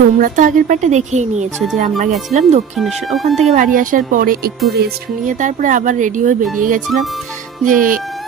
তোমরা তো আগের পার্টে দেখেই নিয়েছো যে আমরা গেছিলাম দক্ষিণেশ্বর। ওখান থেকে বাড়ি আসার পরে একটু রেস্ট নিয়ে তারপরে আবার রেডি হয়ে বেরিয়ে গেছিলাম যে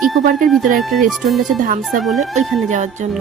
ইকো পার্কের ভিতরে একটা রেস্টুরেন্ট আছে ধামসা বলে, ওইখানে যাওয়ার জন্য।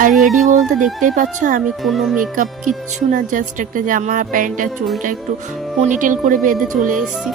আর রেডি বলতে দেখতেই পাচ্ছ আমি কোনো মেকআপ কিচ্ছু না, জাস্ট একটা জামা প্যান্ট আর চুলটা একটু পনিটেল করে বেঁধে চলে এসেছি।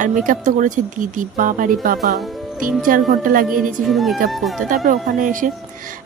আর মেকআপ তো করেছে দিদি, বাবারে বাবা, 3-4 ঘন্টা লাগিয়ে দিয়েছি শুধু মেকআপ করতে। তারপরে ওখানে এসে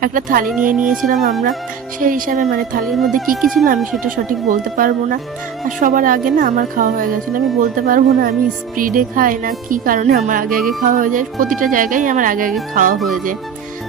একটা থালি নিয়ে নিয়েছিলাম আমরা। সেই হিসাবে মানে থালির মধ্যে কী কী ছিল আমি সেটা সঠিক বলতে পারবো না। আর সবার আগে না আমার খাওয়া হয়ে গেছিলো, আমি বলতে পারবো না আমি স্পিডে খাই না কী কারণে আমার আগে আগে খাওয়া হয়ে যায়, প্রতিটা জায়গায় আমার আগে আগে খাওয়া হয়ে যায়।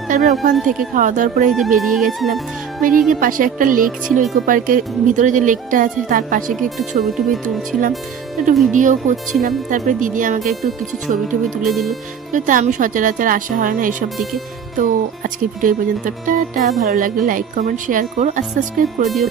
তারপরে ওখান থেকে খাওয়া দাওয়ার পরে এই যে বেরিয়ে গেছিলাম। বেরিয়ে গিয়ে পাশে একটা লেক ছিল, ইকো পার্কের ভিতরে যে লেকটা আছে তার পাশে গিয়ে একটু ছবি টবি তুলছিলাম, একটু ভিডিও করছিলাম। তারপরে দিদি আমাকে একটু কিছু ছবি টবি তুলে দিল, যেহেতু আমি সচরাচর আসা হয় না এসব দিকে। তো আজকে ভিডিও পর্যন্ত টাটা। ভালো লাগলে লাইক কমেন্ট শেয়ার করো আর সাবস্ক্রাইব করে দিও।